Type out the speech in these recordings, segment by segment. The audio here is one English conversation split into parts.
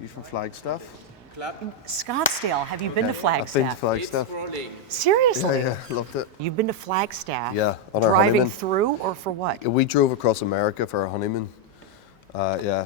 You from Flagstaff? Scottsdale. Have you been to Flagstaff? I've been to Flagstaff. Seriously? Yeah, loved it. You've been to Flagstaff? Yeah, on our Driving honeymoon. through or for what? We drove across America for our honeymoon.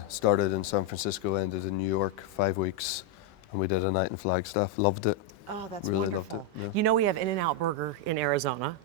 Started in San Francisco, ended in New York, 5 weeks, and we did a night in Flagstaff. Loved it. Oh, that's really wonderful. Loved it. Yeah. You know we have In-N-Out Burger in Arizona,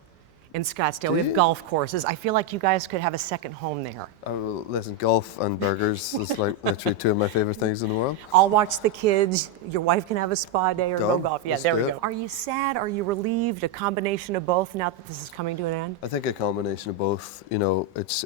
in Scottsdale. We Do have you? golf courses. I feel like you guys could have a second home there. Listen, golf and burgers is like literally two of my favorite things in the world. I'll watch the kids. Your wife can have a spa day or go Done. golf. Yeah, Let's there we do go. it. Are you sad? Are you relieved? A combination of both now that this is coming to an end? I think a combination of both. You know, it's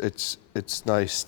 nice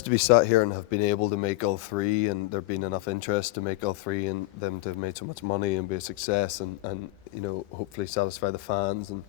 to be sat here and have been able to make all three, and there been enough interest to make all three, and them to have made so much money and be a success, and you know, hopefully satisfy the fans, and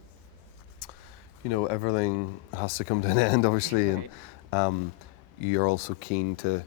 you know, everything has to come to an end, obviously, and you're also keen to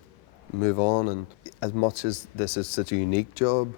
move on. And as much as this is such a unique job,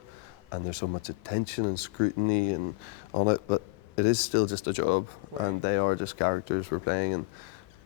and there's so much attention and scrutiny and on it, but it is still just a job, and they are just characters we're playing, and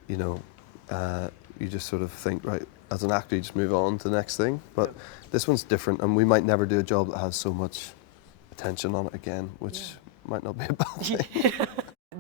you know, you just sort of think, right, as an actor, you just move on to the next thing. But this one's different, and we might never do a job that has so much attention on it again, which might not be a bad thing.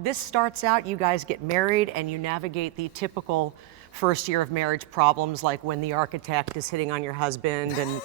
This starts out, you guys get married and you navigate the typical first year of marriage problems, like when the architect is hitting on your husband and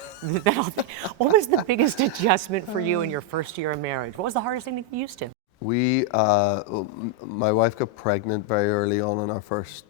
what was the biggest adjustment for you in your first year of marriage? What was the hardest thing to get used to? My wife got pregnant very early on in our first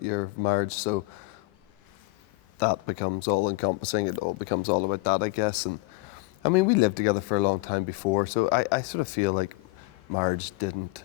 year of marriage, so that becomes all encompassing. It all becomes all about that, I guess. And I mean, we lived together for a long time before, so I sort of feel like marriage didn't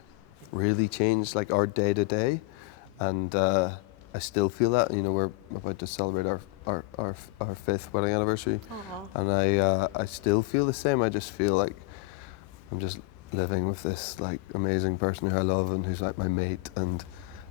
really change like our day to day, and I still feel that. You know, we're about to celebrate our 5th wedding anniversary. Aww. And I still feel the same. I just feel like I'm just living with this like amazing person who I love and who's like my mate, and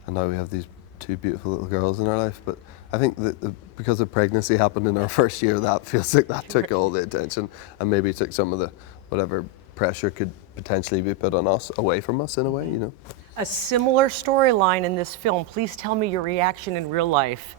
now we have these 2 beautiful little girls in our life. But I think that because the pregnancy happened in our first year, that feels like that took all the attention, and maybe took some of the whatever pressure could potentially be put on us away from us in a way, you know. A similar storyline in this film. Please tell me your reaction in real life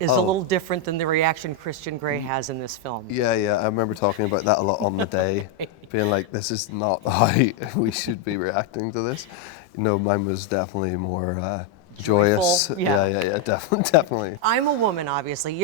is a little different than the reaction Christian Grey has in this film. Yeah, I remember talking about that a lot on the day, being like, this is not how we should be reacting to this. You know, mine was definitely more joyous. Yeah, definitely. I'm a woman, obviously.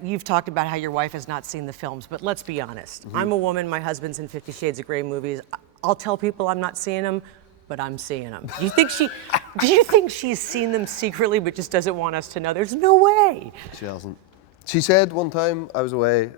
You've talked about how your wife has not seen the films, but let's be honest. I'm a woman, my husband's in 50 Shades of Grey movies. I'll tell people I'm not seeing them, but I'm seeing them. Do you think she's seen them secretly but just doesn't want us to know? There's no way. She hasn't. She said one time I was away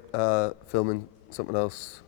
filming something else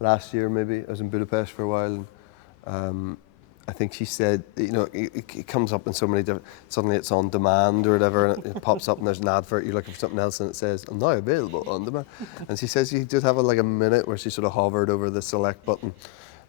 last year, maybe. I was in Budapest for a while, and I think she said, you know, it comes up in so many different, suddenly it's on demand or whatever, and it pops up and there's an advert, you're looking for something else and it says, I'm now available on demand. And she says she did have like a minute where she sort of hovered over the select button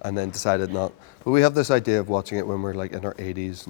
and then decided not. But we have this idea of watching it when we're like in our 80s,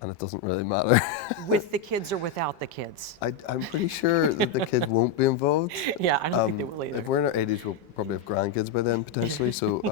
and it doesn't really matter. With the kids or without the kids? I'm pretty sure that the kids won't be involved. Yeah, I don't think they will either. If we're in our 80s, we'll probably have grandkids by then potentially, so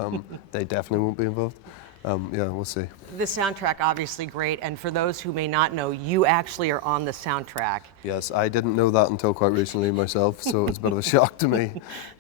they definitely won't be involved. Yeah, we'll see. The soundtrack, obviously great, and for those who may not know, you actually are on the soundtrack. Yes, I didn't know that until quite recently myself, so it's a bit of a shock to me.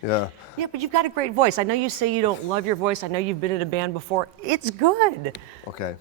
Yeah. Yeah, but you've got a great voice. I know you say you don't love your voice. I know you've been in a band before. It's good. Okay.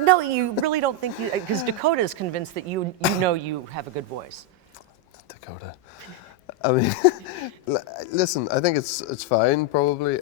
No, you really don't think you, because Dakota is convinced that you know you have a good voice. Dakota. I mean, listen, I think it's fine, probably.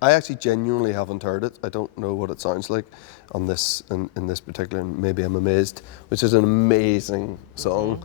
I actually genuinely haven't heard it. I don't know what it sounds like on this, in this particular, and Maybe I'm Amazed, which is an amazing song.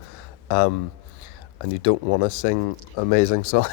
And you don't want to sing amazing songs.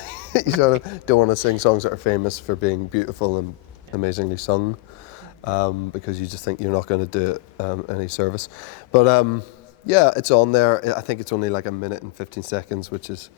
You sort of don't want to sing songs that are famous for being beautiful and amazingly sung, because you just think you're not going to do it any service. But yeah, it's on there. I think it's only like 1 minute and 15 seconds, which is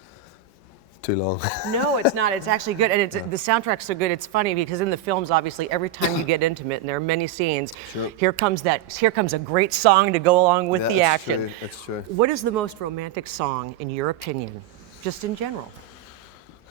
too long. No, it's not. It's actually good, and the soundtrack's so good. It's funny because in the films, obviously, every time you get intimate, and there are many scenes, sure, here comes a great song to go along with the action. That's true. What is the most romantic song, in your opinion, just in general?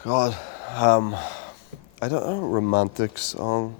God, I don't know. Romantic song.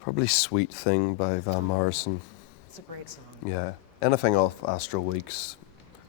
Probably "Sweet Thing" by Van Morrison. It's a great song. Yeah. Anything off Astral Weeks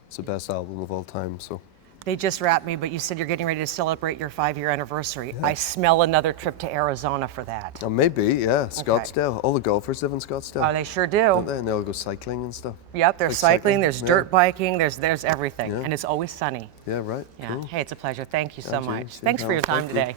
It's the best album of all time. So. They just wrapped me, but you said you're getting ready to celebrate your 5-year anniversary. Yeah. I smell another trip to Arizona for that. Oh, maybe, yeah. Scottsdale. Okay. All the golfers live in Scottsdale. Oh, they sure do. Don't they? And they all go cycling and stuff. Yep, there's cycling, there's dirt biking, there's everything. Yeah. And it's always sunny. Yeah, right. Yeah. Cool. Hey, it's a pleasure. Thank you so much. Thanks for your time today.